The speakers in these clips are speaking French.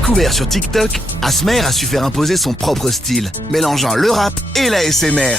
Découvert sur TikTok, Asmer a su faire imposer son propre style, mélangeant le rap et la SMR.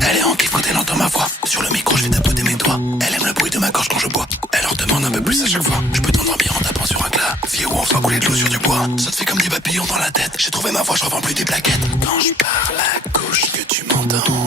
Elle est en kiff quand elle entend ma voix. Sur le micro, je vais tapoter mes doigts. Elle aime le bruit de ma gorge quand je bois. Elle en demande un peu plus à chaque fois. Je peux t'endormir en tapant sur un glas. Vieux ou en faisant couler de l'eau sur du bois. Ça te fait comme des papillons dans la tête. J'ai trouvé ma voix, je revends plus des plaquettes. Quand je parle à gauche, que tu m'entends.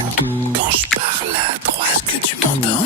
Quand je parle à droite, que tu m'entends.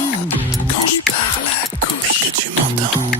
Quand je parle à gauche, que tu m'entends.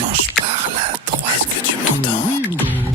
Quand je parle à droite, que tu m'entends.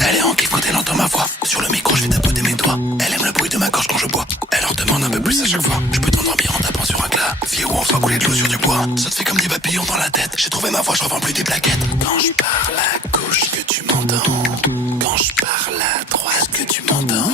Elle est en kiff quand elle entend ma voix. Sur le micro, je vais tapoter mes doigts. Elle aime le bruit de ma gorge quand je bois. Elle en demande un peu plus à chaque fois. Je peux t'endormir en tapant sur un glas. Vieux ou en faisant couler de l'eau sur du bois. Ça te fait comme des papillons dans la tête. J'ai trouvé ma voix, je revends plus des plaquettes. Quand je parle à gauche, que tu m'entends. Quand je parle à droite, que tu m'entends.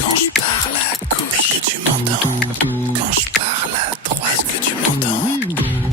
Quand je parle à gauche, que tu m'entends. Quand je parle à droite, que tu m'entends.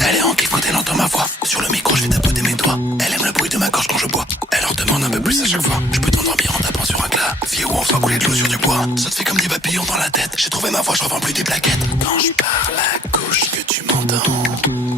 Elle est en kiff quand elle entend ma voix. Sur le micro, je vais tapoter mes doigts. Elle aime le bruit de ma gorge quand je bois. Elle en demande un peu plus à chaque fois. Je peux t'endormir en tapant sur un glas. Vieux ou en faisant couler de l'eau sur du bois. Ça te fait comme des papillons dans la tête. J'ai trouvé ma voix, je revends plus des plaquettes. Quand je parle à gauche, que tu m'entends.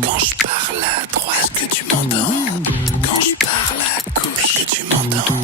Quand je parle à droite, que tu m'entends. Quand je parle à gauche, que tu m'entends.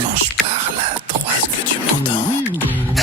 Quand je parle à droite, que tu m'entends.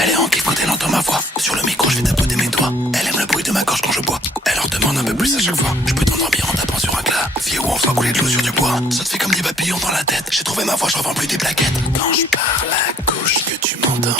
Elle est en kiff quand elle entend ma voix. Sur le micro, je vais tapoter mes doigts. Elle aime le bruit de ma gorge quand je bois. Elle en demande un peu plus à chaque fois. Je peux t'endormir en tapant sur un glas. Vieux ou en faisant couler de l'eau sur du bois. Ça te fait comme des papillons dans la tête. J'ai trouvé ma voix, je revends plus des plaquettes. Quand je parle à gauche, que tu m'entends.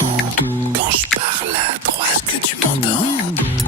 Quand je parle à droite, que tu m'entends.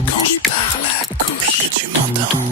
Quand je parle à gauche, que tu m'entends.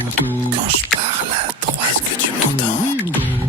Quand je parle à droite, que tu m'entends.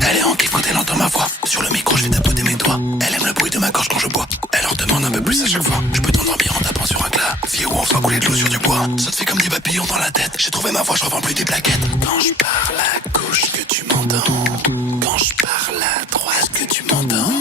Elle est en kiff quand elle entend ma voix. Sur le micro, je vais tapoter mes doigts. Elle aime le bruit de ma gorge quand je bois. Elle en demande un peu plus à chaque fois. Je peux t'endormir en tapant sur un glas. Vieux ou en faisant couler de l'eau sur du bois. Ça te fait comme des papillons dans la tête. J'ai trouvé ma voix, je revends plus des plaquettes. Quand je parle à gauche, que tu m'entends. Quand je parle à droite, que tu m'entends.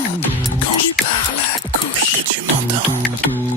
Quand je parle à gauche, que tu m'entends.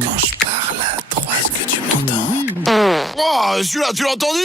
Quand je parle à droite, que tu m'entends. Oh, celui-là, tu l'as entendu?